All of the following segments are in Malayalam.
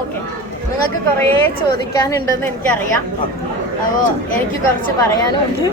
ഓക്കെ, നിങ്ങൾക്ക് കുറേ ചോദിക്കാനുണ്ടെന്ന് എനിക്കറിയാം. അപ്പോൾ എനിക്ക് കുറച്ച് പറയാനുമുണ്ട്.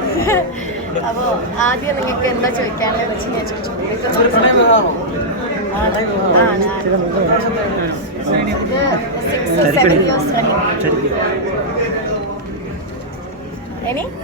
അപ്പോൾ ആദ്യം നിങ്ങൾക്ക് എന്താ ചോദിക്കാനെന്ന് വെച്ച് ഞാൻ ചോദിച്ചു.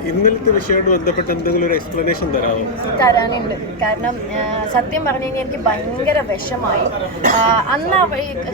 ഇന്നലത്തെ വിഷയമായിട്ട് ബന്ധപ്പെട്ട് എന്തെങ്കിലും ഒരു എക്സ്പ്ലനേഷൻ തരാനുണ്ട്. കാരണം സത്യം പറഞ്ഞു കഴിഞ്ഞാൽ എനിക്ക് ഭയങ്കര വിഷമായി. അന്ന്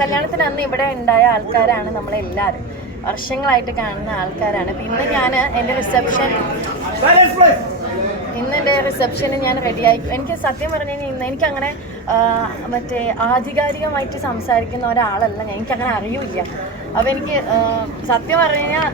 കല്യാണത്തിന് അന്ന് ഇവിടെ ഉണ്ടായ ആൾക്കാരാണ് നമ്മളെല്ലാവരും, വർഷങ്ങളായിട്ട് കാണുന്ന ആൾക്കാരാണ്. പിന്നെ ഞാൻ എൻ്റെ റിസപ്ഷന് ഞാൻ റെഡിയായി. എനിക്ക് സത്യം പറഞ്ഞു കഴിഞ്ഞാൽ ഇന്ന് എനിക്കങ്ങനെ മറ്റേ ആധികാരികമായിട്ട് സംസാരിക്കുന്ന ഒരാളല്ല ഞാൻ, എനിക്കങ്ങനെ അറിയില്ല. അപ്പോൾ എനിക്ക് സത്യം പറഞ്ഞു കഴിഞ്ഞാൽ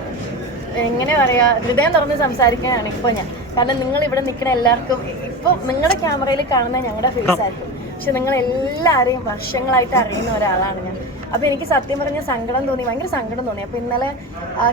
എങ്ങനെ പറയുക, ഹൃദയം തുറന്ന് സംസാരിക്കാനാണ് ഇപ്പോൾ ഞാൻ. കാരണം നിങ്ങളിവിടെ നിൽക്കുന്ന എല്ലാവർക്കും ഇപ്പോൾ നിങ്ങളുടെ ക്യാമറയിൽ കാണുന്ന ഞങ്ങളുടെ ഫേസ് ആയിരിക്കും, പക്ഷെ നിങ്ങളെല്ലാവരെയും വർഷങ്ങളായിട്ട് അറിയുന്ന ഒരാളാണ് ഞാൻ. അപ്പോൾ എനിക്ക് സത്യം പറഞ്ഞാൽ സങ്കടം തോന്നി, ഭയങ്കര സങ്കടം തോന്നി. അപ്പോൾ ഇന്നലെ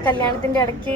കല്യാണത്തിൻ്റെ ഇടയ്ക്ക്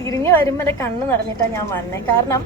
തിരിഞ്ഞു വരുമ്പോൾ എൻ്റെ കണ്ണ് നിറഞ്ഞിട്ടാണ് ഞാൻ വന്നത്. കാരണം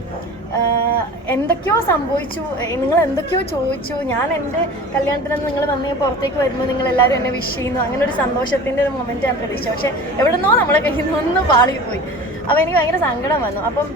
എന്തൊക്കെയോ സംഭവിച്ചു, നിങ്ങൾ എന്തൊക്കെയോ ചോദിച്ചു. ഞാൻ എൻ്റെ കല്യാണത്തിന് നിങ്ങൾ വന്ന് പുറത്തേക്ക് വരുമ്പോൾ നിങ്ങളെല്ലാവരും എന്നെ വിഷ് ചെയ്യുന്നു, അങ്ങനെ ഒരു സന്തോഷത്തിൻ്റെ ഒരു മൊമെൻറ്റ് ഞാൻ പ്രതീക്ഷിച്ചു. പക്ഷേ എവിടെന്നോ നമ്മളെ കയ്യിൽ നിന്നൊന്ന് പാളിപ്പോയി. അപ്പോൾ എനിക്ക് ഭയങ്കര സങ്കടം വന്നു. അപ്പം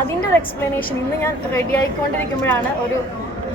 അതിൻ്റെ ഒരു എക്സ്പ്ലനേഷൻ ഇന്ന് ഞാൻ റെഡി ആയിക്കൊണ്ടിരിക്കുമ്പോഴാണ് ഒരു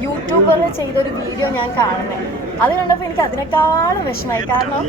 യൂട്യൂബറിൽ ചെയ്തൊരു വീഡിയോ ഞാൻ കാണുന്നത്. അത് കണ്ടപ്പോൾ എനിക്ക് അതിനേക്കാളും വിഷമമായി. കാരണം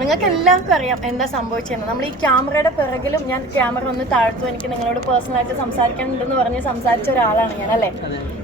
നിങ്ങൾക്ക് എല്ലാവർക്കും അറിയാം എന്താ സംഭവിച്ചതെന്ന്. നമ്മൾ ഈ ക്യാമറയുടെ പിറകിലും ഞാൻ ക്യാമറ ഒന്ന് താഴ്ത്തു, എനിക്ക് നിങ്ങളോട് പേഴ്സണലായിട്ട് സംസാരിക്കാനുണ്ടെന്ന് പറഞ്ഞ് സംസാരിച്ച ഒരാളാണ് ഞാൻ, അല്ലേ?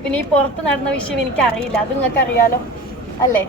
പിന്നെ ഈ പുറത്ത് നടന്ന വിഷയം എനിക്കറിയില്ല, അത് നിങ്ങൾക്ക് അറിയാലോ അല്ലേ?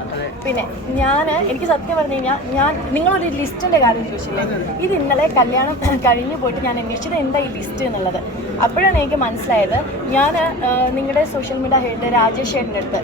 പിന്നെ എനിക്ക് സത്യം പറഞ്ഞു കഴിഞ്ഞാൽ നിങ്ങളൊരു ലിസ്റ്റിൻ്റെ കാര്യം ചോദിച്ചില്ലേ, ഇത് ഇന്നലെ കല്യാണം കഴിഞ്ഞ് പോയിട്ട് ഞാൻ അന്വേഷിച്ചത് എന്താ ഈ ലിസ്റ്റ് എന്നുള്ളത്. അപ്പോഴാണ് എനിക്ക് മനസ്സിലായത്. ഞാൻ നിങ്ങളുടെ സോഷ്യൽ മീഡിയ ഹെഡ് രാജേഷ് ചേട്ടൻ്റെ അടുത്ത്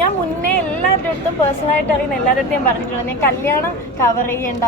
ഞാൻ മുന്നേ എല്ലാവരുടെ അടുത്തും പേഴ്സണലായിട്ട് അറിയുന്ന എല്ലാവരുടെ അടുത്തും ഞാൻ പറഞ്ഞിട്ടുണ്ട്, ഞാൻ കല്യാണം കവർ ചെയ്യണ്ട,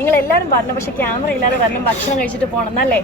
നിങ്ങളെല്ലാവരും പറഞ്ഞു, പക്ഷേ ക്യാമറ ഇല്ലാതെ പറഞ്ഞു ഭക്ഷണം കഴിച്ചിട്ട് പോകണം എന്നല്ലേ.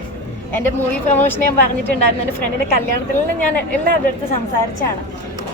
എൻ്റെ മൂവി പ്രൊമോഷൻ ഞാൻ പറഞ്ഞിട്ടുണ്ടായിരുന്നു, എൻ്റെ ഫ്രണ്ടിൻ്റെ കല്യാണത്തിൽ ഞാൻ എല്ലാവരുടെ അടുത്ത് സംസാരിച്ചാണ്.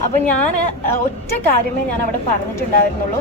അപ്പോൾ ഞാൻ ഒറ്റ കാര്യമേ ഞാൻ അവിടെ പറഞ്ഞിട്ടുണ്ടായിരുന്നുള്ളൂ,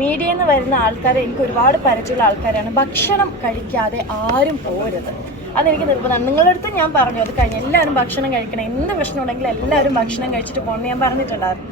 മീഡിയയിൽ നിന്ന് വരുന്ന ആൾക്കാരെ എനിക്ക് ഒരുപാട് പരിചയമുള്ള ആൾക്കാരാണ്, ഭക്ഷണം കഴിക്കാതെ ആരും പോരുത്, അതെനിക്ക് നിർബന്ധമാണ്. നിങ്ങളുടെ അടുത്ത് ഞാൻ പറഞ്ഞു, അത് കഴിഞ്ഞ് എല്ലാവരും ഭക്ഷണം കഴിക്കണം, എന്ത് പ്രശ്നം ഉണ്ടെങ്കിലും എല്ലാവരും ഭക്ഷണം കഴിച്ചിട്ട് പോകണമെന്ന് ഞാൻ പറഞ്ഞിട്ടുണ്ടായിരുന്നു.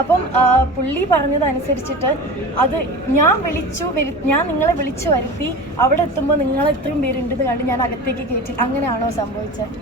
അപ്പം പുള്ളി പറഞ്ഞതനുസരിച്ചിട്ട് അത് ഞാൻ നിങ്ങളെ വിളിച്ചു വരുത്തി അവിടെ എത്തുമ്പോൾ നിങ്ങൾ ഇത്രയും പേരുണ്ടെന്ന് കണ്ട് ഞാൻ അകത്തേക്ക് കയറ്റി. അങ്ങനെയാണോ സംഭവിച്ചത്?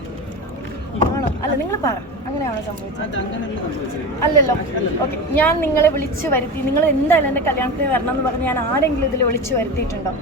ആണോ? അല്ല, നിങ്ങൾ പറ, അങ്ങനെയാണോ സംഭവിച്ചത്? അല്ലല്ലോ. ഓക്കെ, ഞാൻ നിങ്ങളെ വിളിച്ചു വരുത്തി, നിങ്ങൾ എന്തായാലും എൻ്റെ കല്യാണത്തിന് വരണം എന്ന് പറഞ്ഞ് ഞാൻ ആരെങ്കിലും ഇതിൽ വിളിച്ചു വരുത്തിയിട്ടുണ്ടോ?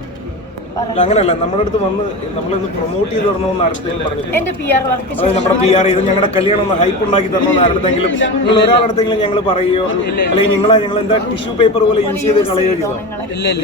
അങ്ങനെയല്ല, നമ്മുടെ അടുത്ത് വന്ന് നമ്മളൊന്ന് പ്രൊമോട്ട് ചെയ്ത് തരണമെന്ന് ആരുടെയും പറഞ്ഞു. എന്റെ PR വർക്ക് നമ്മുടെ PR ചെയ്ത് ഞങ്ങളുടെ കല്യാണം ഒന്ന് ഹൈപ്പ് ഉണ്ടാക്കി തരണമെന്ന് ആരുടെങ്കിലും നിങ്ങൾ ഒരാളടുത്തെങ്കിലും ഞങ്ങൾ പറയുകയോ അല്ലെങ്കിൽ ഞങ്ങൾ എന്താ ടിഷ്യൂ പേപ്പർ പോലെ യൂസ് ചെയ്ത് കളയുകയോ ചെയ്തോ?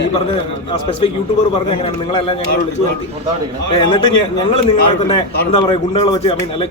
ഈ പറഞ്ഞ സ്പെസിഫിക് യൂട്യൂബർ പറഞ്ഞ അങ്ങനെയാണ്, നിങ്ങളെല്ലാം ഞങ്ങൾ വിളിച്ചു വരുത്തി. എന്നിട്ട് ഞങ്ങൾ നിങ്ങളെ തന്നെ എന്താ പറയുക, ഗുണ്ടകളെ വെച്ച് അല്ലെ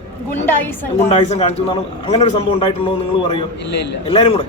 ഗുണ്ടായിസം കാണിച്ചു എന്നാണ്. അങ്ങനെ ഒരു സംഭവം ഉണ്ടായിട്ടുണ്ടോ നിങ്ങൾ പറയോ? എല്ലാവരും കൂടെ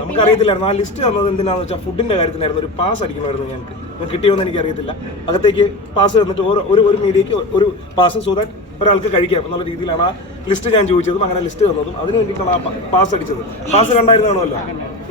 നമുക്കറിയത്തില്ലായിരുന്നു. ആ ലിസ്റ്റ് തന്നത് എന്തിനാന്ന് വെച്ചാൽ ഫുഡിന്റെ കാര്യത്തിനായിരുന്നു. ഒരു പാസ് അടിക്കണമായിരുന്നു ഞങ്ങൾക്ക്, കിട്ടിയോന്ന് എനിക്കറിയത്തില്ല. അകത്തേക്ക് പാസ് തന്നിട്ട് ഒരു മീഡിയക്ക് ഒരു പാസ്, സോ ദാറ്റ് ഒരാൾക്ക് കഴിക്കാം എന്നുള്ള രീതിയിലാണ് ആ ലിസ്റ്റ് ഞാൻ ചോദിച്ചതും അങ്ങനെ ലിസ്റ്റ് തന്നതും. അതിന് വേണ്ടിയിട്ടാണ് ആ പാസ് അടിച്ചത്. പാസ് കണ്ടായിരുന്നാണല്ലോ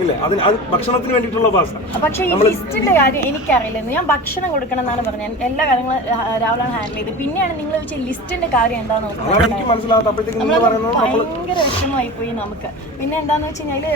ഇല്ല, അത് ഭക്ഷണത്തിന് വേണ്ടിയിട്ടുള്ള പാസ്. പക്ഷേ ഈ ലിസ്റ്റിന്റെ കാര്യം എനിക്കറിയില്ലായിരുന്നു. ഞാൻ ഭക്ഷണം കൊടുക്കണം എന്നാണ് പറഞ്ഞത്, എല്ലാ കാര്യങ്ങളും രാഹുലാണ് ഹാൻഡിൽ ചെയ്ത്. പിന്നെയാണ് നിങ്ങൾ വെച്ച ലിസ്റ്റിന്റെ കാര്യം എന്താന്ന് നോക്കുന്നത്. എനിക്ക് മനസ്സിലാകത്തപ്പോഴത്തേക്ക് ഭയങ്കര വിഷമമായി പോയി നമുക്ക്. പിന്നെ എന്താന്ന് വെച്ച് കഴിഞ്ഞാല്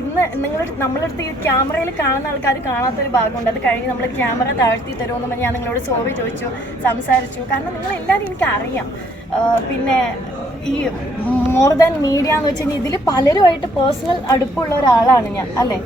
ഇന്ന് നമ്മളടുത്ത് ഈ ക്യാമറയിൽ കാണുന്ന ആൾക്കാർ കാണാത്തൊരു ഭാഗമുണ്ട്. അത് കഴിഞ്ഞ് നമ്മൾ ക്യാമറ താഴ്ത്തി തരുമെന്ന് പറഞ്ഞ് ഞാൻ നിങ്ങളോട് സോറി ചോദിച്ചു, സംസാരിച്ചു. കാരണം നിങ്ങളെല്ലാവരും എനിക്കറിയാം. പിന്നെ ഈ മോർ ദാൻ മീഡിയ എന്ന് വെച്ച് കഴിഞ്ഞാൽ ഇതിൽ പലരുമായിട്ട് പേഴ്സണൽ അടുപ്പമുള്ള ഒരാളാണ് ഞാൻ, അല്ലേ?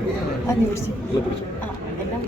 എല്ലാം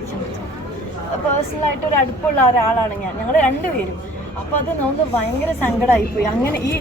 പേഴ്സണലായിട്ട് ഒരു അടുപ്പമുള്ള ഒരാളാണ് ഞങ്ങൾ രണ്ടുപേരും. അപ്പോൾ അത് നമുക്ക് ഭയങ്കര സങ്കടമായിപ്പോയി. അങ്ങനെ ഈ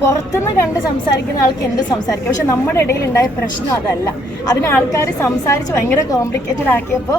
പുറത്തുനിന്ന് കണ്ട് സംസാരിക്കുന്ന ആൾക്ക് എന്ത് സംസാരിക്കും, പക്ഷെ നമ്മുടെ ഇടയിൽ ഉണ്ടായ പ്രശ്നം അതല്ല. അതിന് ആൾക്കാർ സംസാരിച്ച് ഭയങ്കര കോംപ്ലിക്കേറ്റഡ് ആക്കിയപ്പോൾ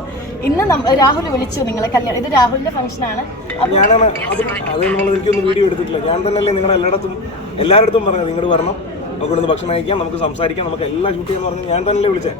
ഇന്ന് രാഹുൽ വിളിച്ചു നിങ്ങളെ കല്യാണം. ഇത് രാഹുലിന്റെ ഫംഗ്ഷനാണ്. എനിക്കൊന്നും വീഡിയോ എടുത്തിട്ടില്ല, ഞാൻ തന്നെയല്ലേ നിങ്ങളുടെ എല്ലായിടത്തും പറഞ്ഞത് നിങ്ങൾ വരണം, നമുക്കിവിടുന്ന് ഭക്ഷണം കഴിക്കാം, നമുക്ക് സംസാരിക്കാം, നമുക്ക് എല്ലാം ഷൂട്ട് ചെയ്യാന്ന് പറഞ്ഞ് ഞാൻ തന്നെയല്ലേ വിളിച്ചേ.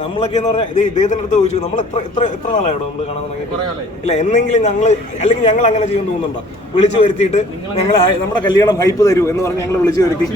നമ്മളൊക്കെ എന്ന് പറഞ്ഞാൽ ഇദ്ദേഹത്തിന്റെ അടുത്ത് ചോദിച്ചു, നമ്മൾ എത്ര നാളായോ നമ്മൾ കാണാൻ തുടങ്ങിയിട്ട്? ഇല്ല, എന്നെങ്കിലും ഞങ്ങൾ അങ്ങനെ ചെയ്യുമെന്ന് തോന്നുന്നുണ്ടോ? വിളിച്ചു വരുത്തിയിട്ട് ഞങ്ങൾ നമ്മുടെ കല്യാണം ഹൈപ്പ് തരൂ എന്ന് പറഞ്ഞ് ഞങ്ങൾ വിളിച്ചു വരുത്തി.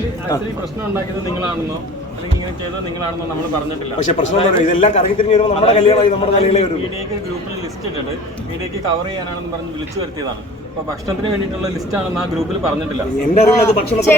പക്ഷെ പ്രശ്നം എന്താ, ഇതെല്ലാം കറങ്ങി തിരിഞ്ഞ് വരുമ്പോൾ നമ്മുടെ കല്യാണമായി നമ്മുടെ കല്യാണമേ വരും. ഗ്രൂപ്പിൽ ലിസ്റ്റ് ഇട്ടിട്ട് മീഡിയക്ക് കവർ ചെയ്യാനാണെന്ന് പറഞ്ഞ് വിളിച്ചു വരുത്തിയതാണ്. അപ്പൊ ഭക്ഷണത്തിന് വേണ്ടിയിട്ടുള്ള ലിസ്റ്റ് ആണെന്ന് ആ ഗ്രൂപ്പിൽ പറഞ്ഞിട്ടില്ല. എന്റെ അറിവിൽ അത് ഭക്ഷണത്തിന്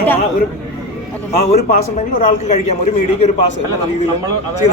ഒരു പാസ് ഉണ്ടെങ്കിൽ ഒരാൾക്ക് കഴിക്കാം, ഒരു മീഡിയക്ക് ഒരു പാസ്.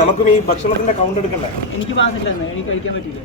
നമുക്കും ഈ ഭക്ഷണത്തിന്റെ കൗണ്ട് എടുക്കണ്ടേ? എനിക്ക് പാസ് ഇല്ലെന്ന്, എനിക്ക് കഴിക്കാൻ പറ്റില്ല.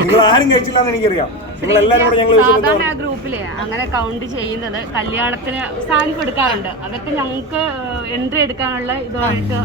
നിങ്ങൾ ആരും കഴിച്ചില്ല എന്ന് എനിക്കറിയാം. നിങ്ങൾ എല്ലാവരും കൂടെ ഞങ്ങൾ സാധാരണ ഗ്രൂപ്പിലെ അങ്ങനെ കൗണ്ട് ചെയ്യുന്നത് കല്യാണത്തിന് സാനിപ്പ് എടുക്കാറുണ്ട്. അതൊക്കെ ഞങ്ങൾക്ക് എൻട്രി എടുക്കാനുള്ള ഇതുമായിട്ട്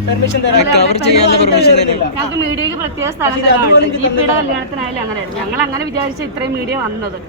ഞങ്ങൾക്ക് മീഡിയക്ക് പ്രത്യേക സ്ഥലം തരാറുണ്ട്. ജിപിയുടെ കല്യാണത്തിനായാലും അങ്ങനെയായിരുന്നു. ഞങ്ങൾ അങ്ങനെ വിചാരിച്ച ഇത്രയും മീഡിയ വന്നത്.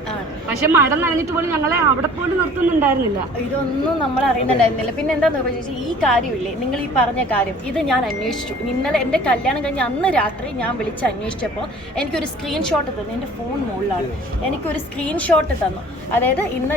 പക്ഷെ മടം നനഞ്ഞിട്ട് പോലും ഞങ്ങളെ അവിടെ പോലും നിർത്തുന്നുണ്ടായിരുന്നില്ല. ഇതൊന്നും നമ്മൾ അറിയുന്നുണ്ടായിരുന്നില്ല. പിന്നെ എന്താന്ന് ചോദിച്ചാൽ ഈ കാര്യമില്ലേ, നിങ്ങൾ ഈ പറഞ്ഞ കാര്യം ഇത് ഞാൻ അന്വേഷിച്ചു. ഇന്നലെ എൻ്റെ കല്യാണം കഴിഞ്ഞ് അന്ന് രാത്രി ഞാൻ വിളിച്ച് അന്വേഷിച്ചപ്പോൾ എനിക്കൊരു സ്ക്രീൻഷോട്ട് തന്നു. എൻ്റെ ഫോൺ മുകളിലാണ്. എനിക്കൊരു സ്ക്രീൻഷോട്ട് തന്നു. അതായത് ഇന്ന്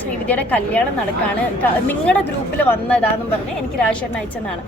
ശ്രീവിദ്യയുടെ കല്യാണം നടക്കാണ്, നിങ്ങളുടെ ഗ്രൂപ്പിൽ വന്നതാണെന്നും പറഞ്ഞ് എനിക്ക് രാജേട്ടൻ അയച്ചതാണ്.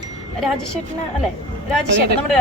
രാജേട്ടന് അല്ലേ, രാജേട്ടൻ, നമ്മുടെ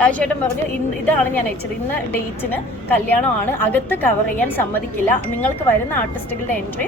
രാജേട്ടൻ പറഞ്ഞു ഇതാണ് ഞാൻ അയച്ചത്, ഇന്ന് ഡേറ്റിന് കല്യാണമാണ്, അകത്ത് കവർ ചെയ്യാൻ സമ്മതിക്കില്ല, നിങ്ങൾക്ക് വരുന്ന ആർട്ടിസ്റ്റുകളുടെ എൻട്രി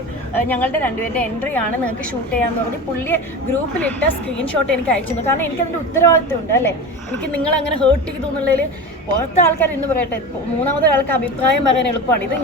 ഞങ്ങളുടെ രണ്ടുപേരുടെ എൻട്രി ആണ്, നിങ്ങൾക്ക് ഷൂട്ട് ചെയ്യാമെന്ന് പറഞ്ഞ് പുള്ളിയെ ഗ്രൂപ്പിലിട്ട സ്ക്രീൻഷോട്ട് എനിക്ക് അയച്ചിരുന്നു. കാരണം എനിക്കതിൻ്റെ ഉത്തരവാദിത്വമുണ്ട് അല്ലേ, എനിക്ക് നിങ്ങളങ്ങനെ ഹേർട്ട് ചെയ്തു എന്നുള്ളതിൽ പുറത്തെ ആൾക്കാർ എന്ന് പറയട്ടെ, മൂന്നാമത്തെ ആൾക്ക് അഭിപ്രായം പറയാൻ എളുപ്പമാണ്. ഇത്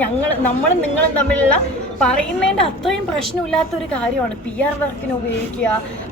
നമ്മളും നിങ്ങളും തമ്മിലുള്ള പറയുന്നതിൻ്റെ അത്രയും പ്രശ്നമില്ലാത്തൊരു കാര്യമാണ്. PR വർക്കിന് ഉപയോഗിക്കുക,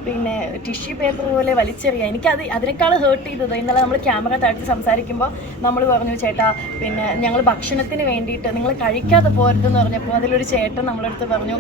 പിന്നെ ടിഷ്യൂ പേപ്പർ പോലെ വലിച്ചെറിയുക. എനിക്കത് അതിനേക്കാൾ ഹേർട്ട് ചെയ്തത് ഇന്നലെ നമ്മൾ ക്യാമറ താഴ്ത്തി സംസാരിക്കുമ്പോൾ നമ്മൾ പറഞ്ഞു, ചേട്ടാ പിന്നെ ഞങ്ങൾ ഭക്ഷണത്തിന് വേണ്ടിയിട്ട് നിങ്ങൾ കഴിക്കാതെ പോരുതെന്ന് പറഞ്ഞപ്പോൾ അതിലൊരു ചേട്ടൻ നമ്മളടുത്ത് പറഞ്ഞു,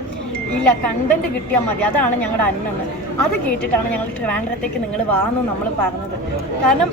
ഇല്ല കണ്ടന്റ് കിട്ടിയാൽ മതി, അതാണ് ഞങ്ങളുടെ അന്നെന്ന്. അത് കേട്ടിട്ടാണ് ഞങ്ങൾ ട്രിവാൻഡ്രത്തേക്ക് നിങ്ങൾ വാന്ന് നമ്മൾ പറഞ്ഞത്. കാരണം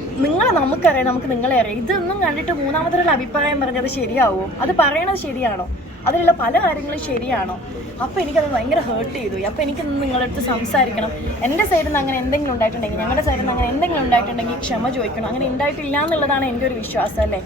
നമുക്കറിയാം, നമുക്ക് നിങ്ങളെ അറിയാം. ഇതൊന്നും കണ്ടിട്ട് മൂന്നാമതൊരു അഭിപ്രായം പറഞ്ഞത് ശരിയാവുമോ? അത് പറയണത് ശരിയാണോ? അതിലുള്ള പല കാര്യങ്ങളും ശരിയാണോ? അപ്പോൾ എനിക്കത് ഭയങ്കര ഹേർട്ട് ചെയ്തു. അപ്പോൾ എനിക്കിന്ന് നിങ്ങളുടെ അടുത്ത് സംസാരിക്കണം. എൻ്റെ സൈഡിൽ നിന്ന് അങ്ങനെ എന്തെങ്കിലും ഉണ്ടായിട്ടുണ്ടെങ്കിൽ, ഞങ്ങളുടെ സൈഡിൽ നിന്ന് അങ്ങനെ എന്തെങ്കിലും ഉണ്ടായിട്ടുണ്ടെങ്കിൽ ക്ഷമ ചോദിക്കണം. അങ്ങനെ ഉണ്ടായിട്ടില്ല എന്നുള്ളതാണ് എൻ്റെ ഒരു വിശ്വാസം അല്ലേ.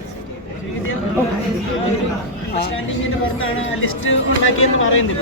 സ്റ്റാൻഡിങ്ങിന്റെ പുറത്താണ് ലിസ്റ്റ് ഉണ്ടാക്കിയെന്ന് പറയുന്നില്ല.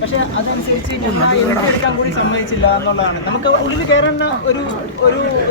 പക്ഷെ അതനുസരിച്ച് ഞങ്ങൾ എടുക്കാൻ കൂടി സമ്മതിച്ചില്ല എന്നുള്ളതാണ്. നമുക്ക് ഉള്ളിൽ കയറാൻ ഒരു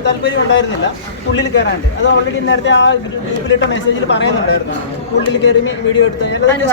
താല്പര്യം ഉണ്ടായിരുന്നില്ല, ഉള്ളിൽ കയറാണ്ട്. അത് ഓൾറെഡി നേരത്തെ ആ ഗ്രൂപ്പിലിട്ട മെസ്സേജിൽ പറയുന്നുണ്ടായിരുന്നു, ഉള്ളിൽ കയറി വീഡിയോ എടുത്ത് കഴിഞ്ഞാൽ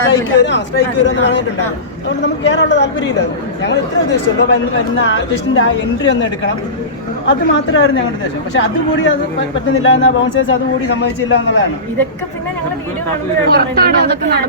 സ്ട്രൈക്ക് വരുമെന്ന് പറഞ്ഞിട്ടുണ്ടായിരുന്നു. അതുകൊണ്ട് നമുക്ക് കയറാനുള്ള താല്പര്യമില്ലായിരുന്നു. ഞങ്ങൾ ഇത്ര ഉദ്ദേശിച്ചുള്ളൂ, വരുന്ന ആർട്ടിസ്റ്റിൻ്റെ ആ എൻട്രി ഒന്ന് എടുക്കണം, അത് മാത്രമായിരുന്നു ഞങ്ങളുടെ ഉദ്ദേശം. പക്ഷെ അതുകൂടി അത് പറ്റുന്നില്ല എന്ന ബൗൺസേഴ്സ് അതുകൂടി സമ്മതിച്ചില്ല എന്നുള്ളതാണ്. ഇതൊക്കെ പിന്നെ ഞങ്ങളുടെ വീഡിയോ കാണുമ്പോഴാണ്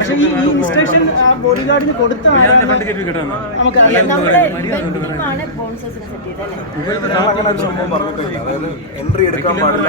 പക്ഷേ ഈ ഇൻസ്ട്രക്ഷൻ ബോഡി ഗാർഡിന് കൊടുത്താണ് നമുക്ക് എൻട്രി എടുക്കാൻ പാടില്ല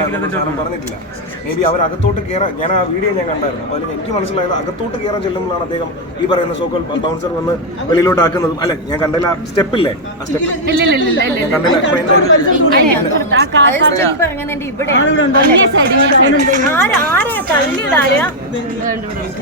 പറഞ്ഞിട്ടില്ല. മേ ബി അവർ അകത്തോട്ട് കയറാൻ, ഞാൻ ആ വീഡിയോ ഞാൻ കണ്ടായിരുന്നു. അപ്പോൾ അതിൽ എനിക്ക് മനസ്സിലായത് അകത്തോട്ട് കയറാൻ ചെല്ലുമ്പോഴാണ് അദ്ദേഹം ഈ പറയുന്ന സോക്കോൾ ബൗൺസർ വന്ന് വെളിയിലോട്ട് ആക്കുന്നതും. അല്ല ഞാൻ കണ്ടില്ല, ആ സ്റ്റെപ്പില്ലേ, ആ സ്റ്റെപ്പ്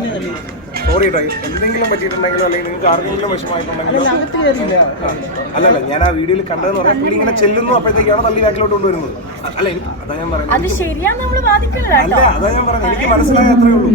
കണ്ടില്ല. സോറി കേട്ടോ, എന്തെങ്കിലും പറ്റിയിട്ടുണ്ടെങ്കിലോ അല്ലെങ്കിൽ നിങ്ങൾക്ക് ആർക്കെങ്കിലും വിഷമമായിട്ടുണ്ടെങ്കിലോ. അല്ലല്ല, ഞാൻ ആ വീഡിയോയിൽ കണ്ടതെന്ന് പറഞ്ഞാൽ പുള്ളി ഇങ്ങനെ ചെല്ലുന്നു, അപ്പോഴത്തേക്കാണ് തള്ളി ബാക്കിലോട്ട് കൊണ്ടുവരുന്നത്. അല്ല എനിക്ക് അതാ ഞാൻ പറയുന്നത്, അല്ല അതാ ഞാൻ പറയുന്നത്, എനിക്ക് മനസ്സിലായ അത്രേ ഉള്ളൂ.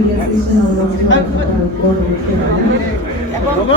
അപ്പോൾ